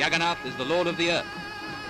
Jagannath is the lord of the earth.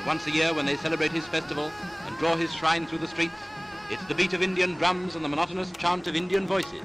Once a year when they celebrate his festival and draw his shrine through the streets, it's the beat of Indian drums and the monotonous chant of Indian voices.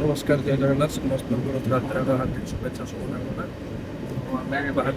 नमस्कार जय जगन्नाथ समस्त रथयात्रा हार्दिक शुभेच्छा शुभकामना। आम बाहर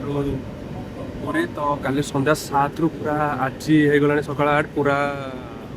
पूरी तो काली संध्या 7 रु पूरा आज हो सका 8 पूरा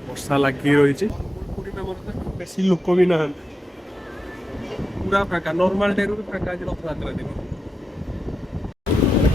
वर्षा लगी रही पूरी में बेसी लोक भी ना पूरा फाका नॉर्मल डे रू फाका आज रथयात्रा दिन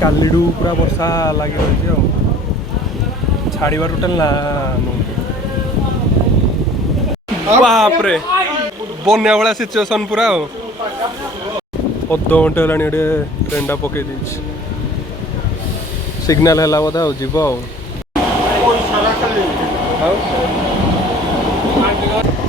काली पूरा वर्षा लगी रही छाड़बार टोटाल ना बाप रे बन्या भाया सिचुएसन पूरा अध घंटे है ट्रेन पकई दी सिग्नाल है बोधे जीव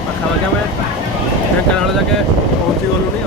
पाखापाखि आम ढेंकानाल जाके पहुँची गलुनी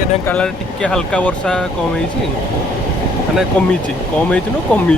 ये ढेंकानाल टिके हल्का वर्षा कम माने कमी न कमी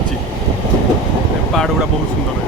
पहाड़ गुड़ा बहुत सुंदर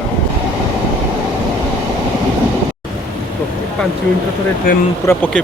5 मिनट थे ट्रेन पूरा पके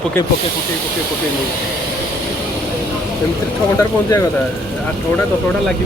एमती 6 घंटे पहुँचा कथा 8 घंटा 10 घंटा लगे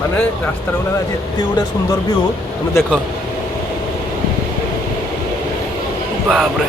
माने रास्ता गला आज एत गुड़ा सुंदर व्यू तुम देख बापरे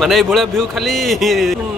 माने ये व्यू खाली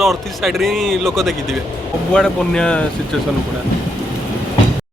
नॉर्थ ईस्ट साइड रे लोक देखी सबुआड़े बन्या सिचुएसन पूरा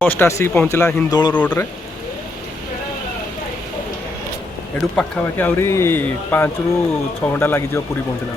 फर्स्ट आसिक पहुँचला हिंदोल रोड रे एटू पाखापाखि आहरी 5 ରୁ 6 घंटा लगी पूरी पहुँचला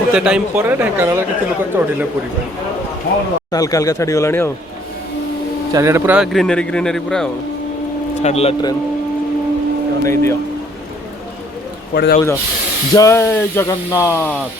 एत टाइम पर ढेंकानाल के लोक चढ़िले पूरी हल्का हल्का छाड़ी गला चारिआडे पूरा ग्रीनरी पूरा छाड़ला ट्रेन नहीं दियो कड़े जाऊ जय जगन्नाथ।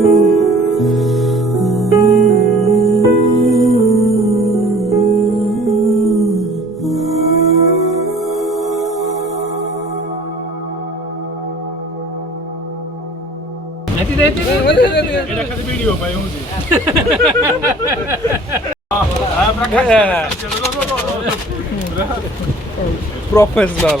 प्रोफेशनल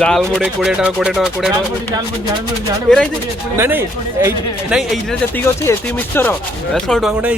जाल मुड़े 20 टका नहीं जी अच्छे मिक्सचर 100 टका खंडे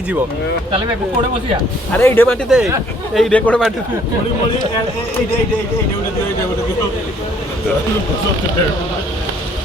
अरे ये बांटी दे ये कोड़े बांटी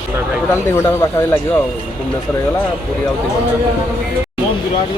टोटाल 2 घंटा पाखा लगे भुवनेश्वर होगा पूरी आ 2 घंटा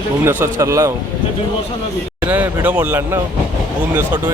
भुवनेश्वर छाड़ा भिड़ बढ़ला ना भुवनेश्वर टू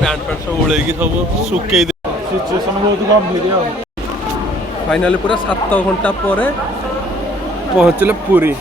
पैंट सब उड़े सब सुखे फाइनाली पूरा 7 घंटा पर पहुँचले पूरी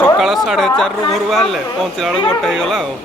सकाल 4:30 रू घर बाहर पहुँचला बेलू 1 होगा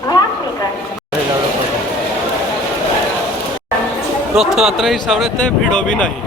रथयात्रा हिसाब से भिड़ भी नहीं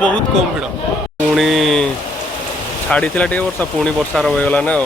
बहुत कम भिड़ पुणी छाड़ी टे वर्षा पुणी वर्षा रहीगला ना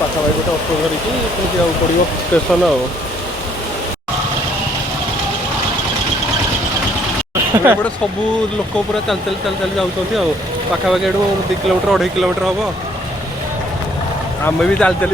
पाखापाखि गोटे ऑटो धरिकी पड़ो स्टेशन आटे सब लोक पूरा चल चल जाऊँ पाखापाखि 2 किलोमीटर 2.5 किलोमीटर हम आम भी चल चल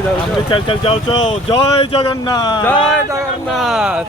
जाओ जय जगन्नाथ जय जगन्नाथ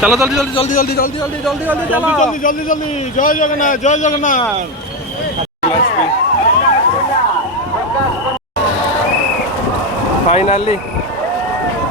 चलो जल्दी जय जगन्नाथ फाइनाली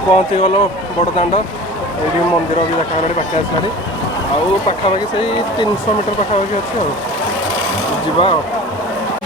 पहुँची गल बड़दाण्ड ये मंदिर भी देखा पाखे आसाड़ी आउ पाखापाखि से 300 मीटर पाखापाखि अच्छे ଯିବା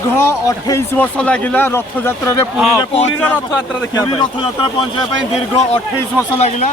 दीर्घ 28 वर्ष लगिला रथ यात्रा रे पुरी रथ यात्रा देखिया पुरी रथ यात्रा पहुंचवा पई दीर्घ 28 वर्ष लगिला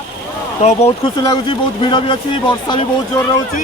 तो बहुत खुशी लगुची बहुत भीड़ भी अच्छी वर्षा भी बहुत जोर रहउची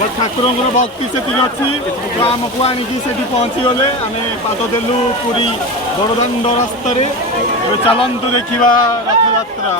बट ठाकुरंकर भक्ति से अच्छी तो आमको आनिकी से पहुँची गले आम पाद देलु पुरी बड़दाण्ड रास्त चलतु देखा रथ यात्रा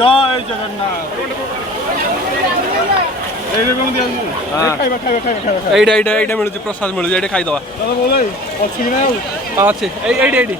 जय जगन्नाथ এইটা মিলুଛି ପ୍ରସାଦ ମିଳୁଛି ଏଇଠି ଖାଇଦବା अच्छी कि ना ଅଛି ଏଇଠି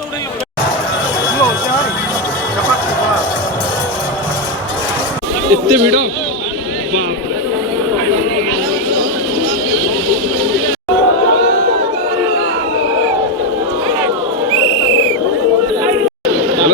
ଏତେ ଭିଡ଼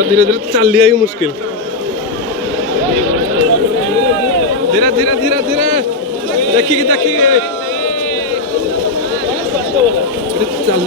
धीरे धीरे चल ही मुश्किल धीरे धीरे धीरे धीरे देखिए चल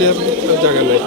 जगह नहीं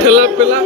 ठेला पेला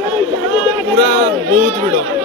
पूरा बहुत भिड़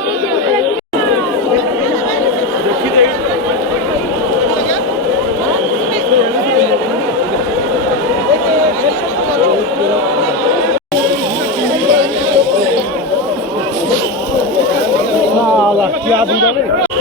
क्या भीड़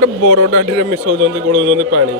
गोटे बरडाढ़ी मिसाऊँ गोड़ पानी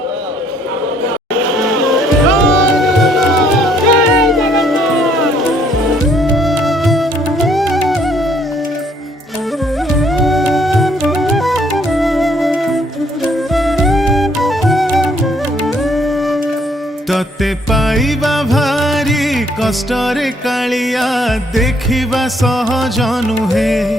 तते पाइबा भारी कष्टरे कालिया देखिबा सहज नुहे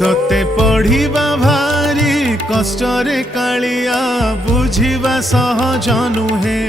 तते पढ़िबा भारी कष्टरे कालिया बुझिबा सहज नुहे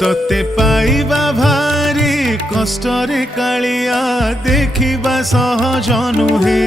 तते पाइबा भारी कष्टरे कालिया देखिबा सहज नुहे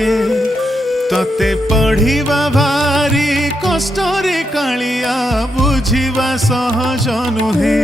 तते पढ़िबा भारी कष्टरे कालिया बुझिबा सहज नुहे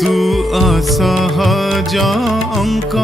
तू असहज अंक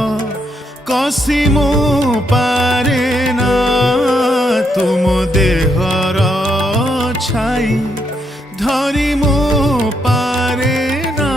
कसी मो पारे ना तुम देहर छाई धरी मो पारे ना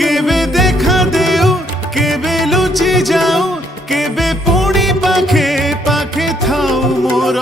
केबे देखा देऊ केबे लुचि जाऊ केबे पुणी पाखे पाखे थाऊ मोर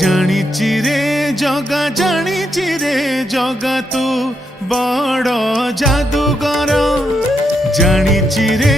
जानिची रे जगा तू बड़ जादूगर जानिची रे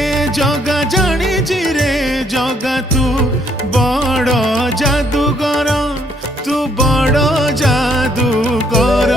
जगा तू बड़ जादूगर तू बड़ जादूगर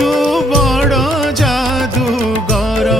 तू बड़ जादूगर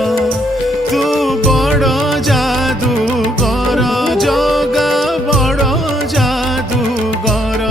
तू बड़ जादूगर जगा बड़ जादूगर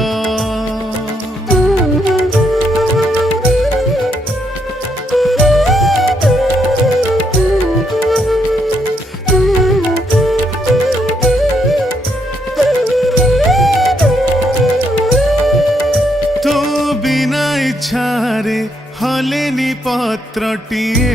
तो बिना इच्छारे हलेनी पत्रटिए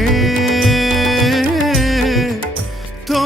तो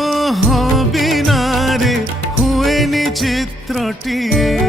बिना रे हुएनी चित्रटिए